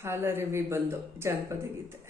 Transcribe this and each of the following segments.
ಹಾಲರವಿ ಬಂದು ಜಾನಪದ ಗೀತೆ.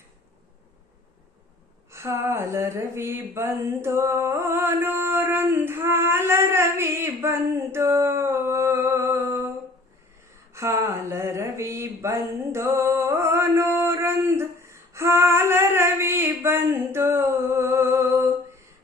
ಹಾಲರವಿ ಬಂದೋ ನೋರೊಂದ್ ಹಾಲರವಿ ಬಂದೋ, ಹಾಲರವಿ ಬಂದೋ ನೋರೊಂದ್ ಹಾಲರವಿ ಬಂದೋ,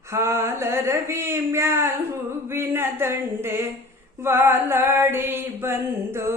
ಹಾಲರವಿ ಮ್ಯಾಲ್ ಹೂವಿನ ದಂಡೆ ವಾಲಾಡಿ ಬಂದೋ,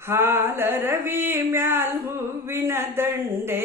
ಹಾಲರವಿ ಮ್ಯಾಲ್ ಹೂವಿನ ದಂಡೆ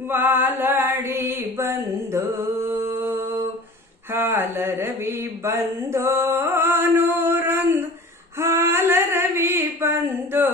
ವಾಲಾಡಿ ಬಂದೋ, ಹಾಲರವಿ ಬಂದೋ ನೂರೊಂದು ಹಾಲರವಿ ಬಂದೋ,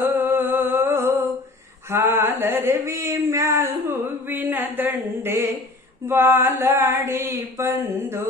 ಹಾಲರವಿ ಮ್ಯಾಲ್ ಹೂವಿನ ದಂಡೆ ವಾಲಾಡಿ ಬಂದೋ,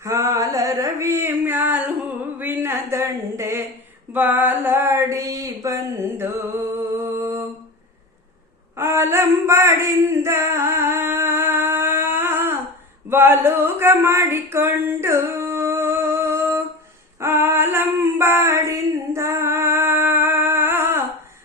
ಹಾಲರವಿ ಮ್ಯಾಲ್ ಹೂವಿನ ದಂಡೆ ವಾಲಾಡಿ ಬಂದೋ, ಆಲಂಬಾಡಿಂದ ವಾಲೂಗ ಮಾಡಿಕೊಂಡು, ಆಲಂಬಾಡಿಂದ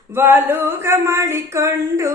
ವಾಲೂಗ ಮಾಡಿಕೊಂಡು,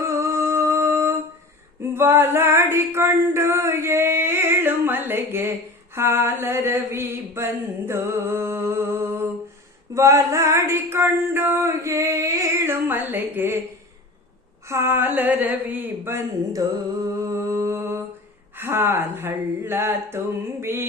ವಾಲಾಡಿಕೊಂಡು ಏಳು ಮಲೆಗೆ ಹಾಲರವಿ ಬಂದೋ, ವಾಲಾಡಿಕೊಂಡು ಏಳು ಮಲೆಗೆ ಹಾಲರವಿ ಬಂದೋ, ಹಾಲ್ ಹಳ್ಳ ತುಂಬಿ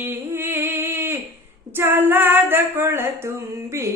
ಜಲದ ಕೊಳ ತುಂಬಿ,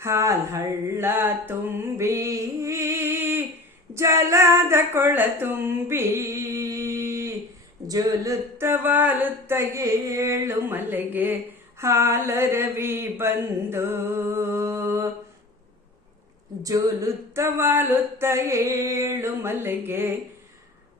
ಹಾಲ್ ಹಳ್ಳ ತುಂಬಿ ಜಲದ ಕೊಳ ತುಂಬಿ, ಜೊಲುತ್ತ ವಾಲುತ್ತ ಏಳು ಮಲೆಗೆ ಹಾಲರವಿ ಬಂದೋ, ಜೊಲುತ್ತ ವಾಲುತ್ತ ಏಳು ಮಲೆಗೆ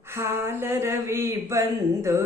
ಹಾಲರವಿ ಬಂದೋ,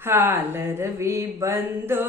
ಹಾಲರವಿ ಬಂದೋ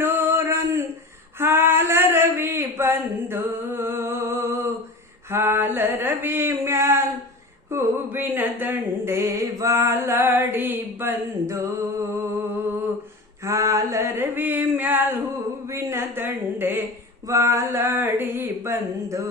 ನೂರೊಂದು ಹಾಲರವಿ ಬಂದೋ, ಹಾಲರವಿ ಮ್ಯಾಲ್ ಹೂವಿನ ದಂಡೆ ವಾಲಾಡಿ ಬಂದೋ, ಹಾಲರವಿ ಮ್ಯಾಲ್ ಹೂವಿನ ದಂಡೆ ವಾಲಾಡಿ ಬಂದೋ,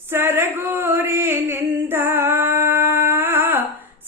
ಸರಗೂರಿನಿಂದ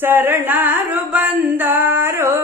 ಶರಣರು ಬಂದಾರೋ,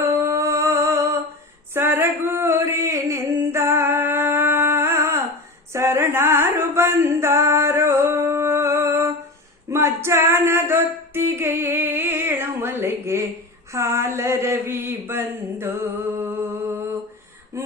ಸರಗೂರಿನಿಂದ ಶರಣರು ಬಂದಾರೋ, ಮಜ್ಜಾನದೊತ್ತಿಗೆ ಏಳು ಮಲೆಗೆ ಹಾಲರವಿ ಬಂದೋ,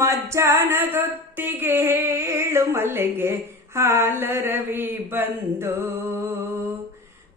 ಮಜ್ಜಾನದೊತ್ತಿಗೆ ಏಳು ಮಲೆಗೆ ಹಾಲರವಿ ಬಂದೋ,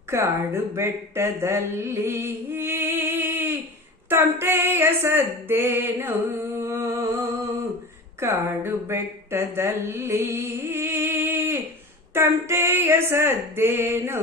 ಕಾಡು ಬೆಟ್ಟದಲ್ಲಿ ತಮಟೆಯ ಸದ್ದೇನು, ಕಾಡು ಬೆಟ್ಟದಲ್ಲಿ ತಮಟೆಯ ಸದ್ದೇನು,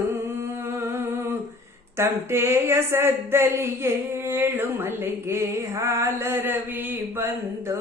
ತಮಟೆಯ ಸದ್ದಲ್ಲಿ ಏಳು ಮಲೆಗೆ ಹಾಲರವಿ ಬಂದೋ,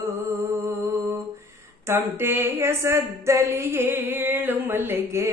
ತಮಟೆಯ ಸದ್ದಲ್ಲಿ ಏಳು ಮಲೆಗೆ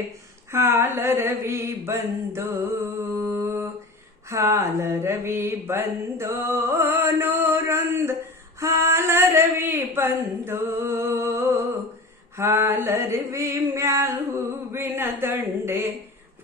ಹಾಲರವಿ ಬಂದೋ, ಹಾಲರವಿ ಬಂದೋ ನೂರೊಂದು ಹಾಲರವಿ ಬಂದೋ, ಹಾಲರವಿ ಮ್ಯಾಲ್ ಹೂವಿನ ದಂಡೆ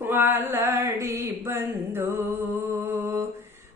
ವಾಲಾಡಿ ಬಂದೋ,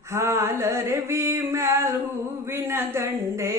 ಹಾಲರವಿ ಮ್ಯಾಲ್ ಹೂವಿನ ದಂಡೆ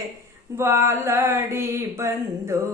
ವಾಲಾಡಿ ಬಂದೋ,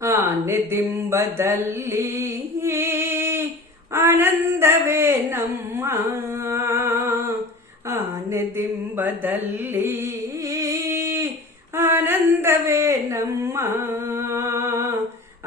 ಆನೆ ದಿಂಬದಲ್ಲಿ ಆನಂದವೇ ನಮ್ಮ, ಆನೆ ದಿಂಬದಲ್ಲಿ ಆನಂದವೇ ನಮ್ಮ,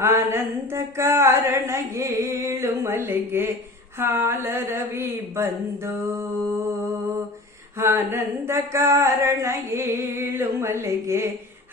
ಆನಂದ ಕಾರಣ ಏಳು ಮಲೆಗೆ ಹಾಲರವಿ ಬಂದೋ, ಆನಂದ ಕಾರಣ ಏಳು ಮಲೆಗೆ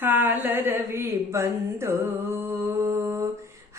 ಹಾಲರವಿ ಬಂದೋ,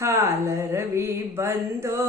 ಹಾಲರವಿ ಬಂದೋ,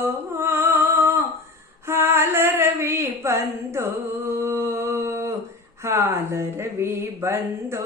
ಹಾಲರವಿ ಬಂದೋ, ಹಾಲರವಿ ಬಂದೋ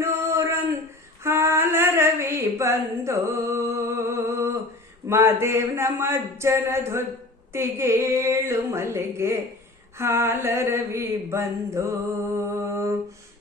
ನೂರೊಂದು ಹಾಲರವಿ ಬಂದೋ, ಮಾದೇವ್ನ ಮಜ್ಜನದೊತ್ತಿಗೆ ಏಳು ಮಲೆಗೆ ಹಾಲರವಿ ಬಂದೋ,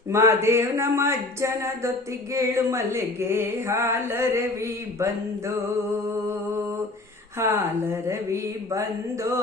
ಮಾದೇವ್ನ ಮಜ್ಜನ ದೊತ್ತಿಗೇಳು ಮಲೆಗೆ ಹಾಲರವಿ ಬಂದೋ ಹಾಲರವಿ ಬಂದೋ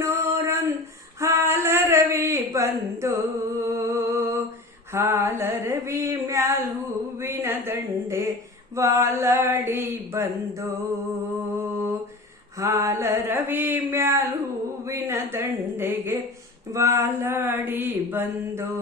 ನೂರೊಂದು ಹಾಲರವಿ ಬಂದೋ ಹಾಲರವಿ ಮ್ಯಾಲ್ ಹೂವಿನ ದಂಡೆ ವಾಲಾಡಿ ಬಂದೋ ಹಾಲರವಿ ಮ್ಯಾಲ್ ಹೂವಿನ ದಂಡೆಗೆ ವಾಲಾಡಿ ಬಂದೋ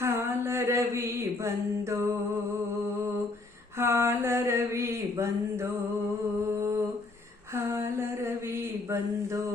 ಹಾಲರವಿ ಬಂದೋ ಹಾಲರವಿ ಬಂದೋ ಹಾಲರವಿ ಬಂದೋ